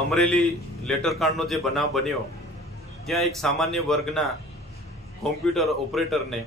અમરેલી લેટરકાંડનો જે બનાવ બન્યો ત્યાં એક સામાન્ય વર્ગના કોમ્પ્યુટર ઓપરેટરને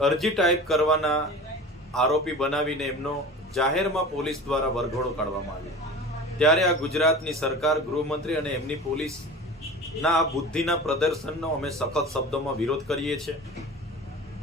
અરજી ટાઈપ કરવાના આરોપી બનાવીને એમનો જાહેરમાં પોલીસ દ્વારા વરઘોડો કાઢવામાં આવ્યો। ત્યારે આ ગુજરાતની સરકાર, ગૃહમંત્રી અને એમની પોલીસના આ બુદ્ધિના પ્રદર્શનનો અમે સખત શબ્દોમાં વિરોધ કરીએ છીએ।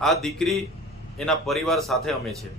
આ દીકરી એના પરિવાર સાથે અમે છે।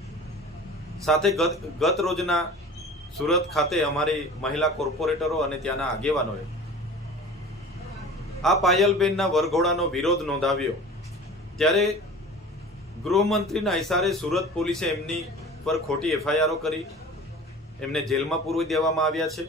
સાથે ગત રોજના સુરત ખાતે અમારી મહિલા કોર્પોરેટરો અને ત્યાંના આગેવાનોએ આ પાયલબેનના વરઘોડાનો વિરોધ નોંધાવ્યો। ત્યારે ગૃહમંત્રીના ઇશારે સુરત પોલીસે એમની પર ખોટી એફઆઈઆરો કરી એમને જેલમાં પૂરવી દેવામાં આવ્યા છે।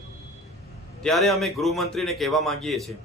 ત્યારે અમે ગૃહમંત્રીને કહેવા માંગીએ છીએ,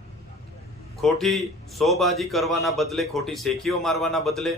ખોટી સોબાજી કરવાના બદલે, ખોટી શેખીઓ મારવાના બદલે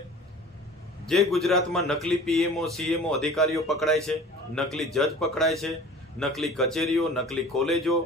જે ગુજરાતમાં નકલી પીએમઓ સીએમઓ અધિકારીઓ પકડાય છે, નકલી જજ પકડાય છે, નકલી કચેરીઓ, નકલી કોલેજો,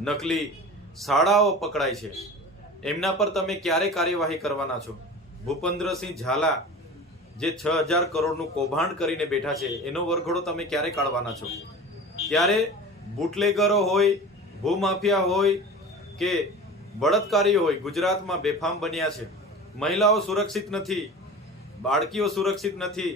નકલી શાળાઓ પકડાય છે, એમના પર તમે ક્યારે કાર્યવાહી કરવાના છો? ભૂપેન્દ્રસિંહ ઝાલા જે 6000 કરોડનું કૌભાંડ કરીને બેઠા છે એનો વરઘોડો તમે ક્યારે કાઢવાના છો? ત્યારે બુટલેગરો હોય, ભૂમાફિયા હોય કે બળાત્કારીઓ હોય ગુજરાતમાં બેફામ બન્યા છે। મહિલાઓ સુરક્ષિત નથી, બાળકીઓ સુરક્ષિત નથી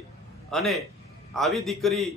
અને આવી દીકરી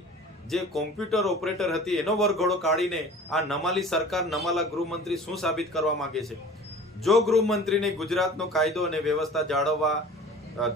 જે કોમ્પ્યુટર ઓપરેટર હતી એનો વરઘોડો કાઢીને આ નમાલી સરકાર, નમાલા ગૃહમંત્રી શું સાબિત કરવા માંગે છે? જો ગૃહમંત્રીને ગુજરાતનો કાયદો અને વ્યવસ્થા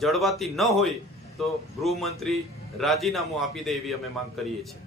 જળવાતી ન હોય તો ગૃહમંત્રી રાજીનામું આપી દે એવી અમે માંગ કરીએ છીએ।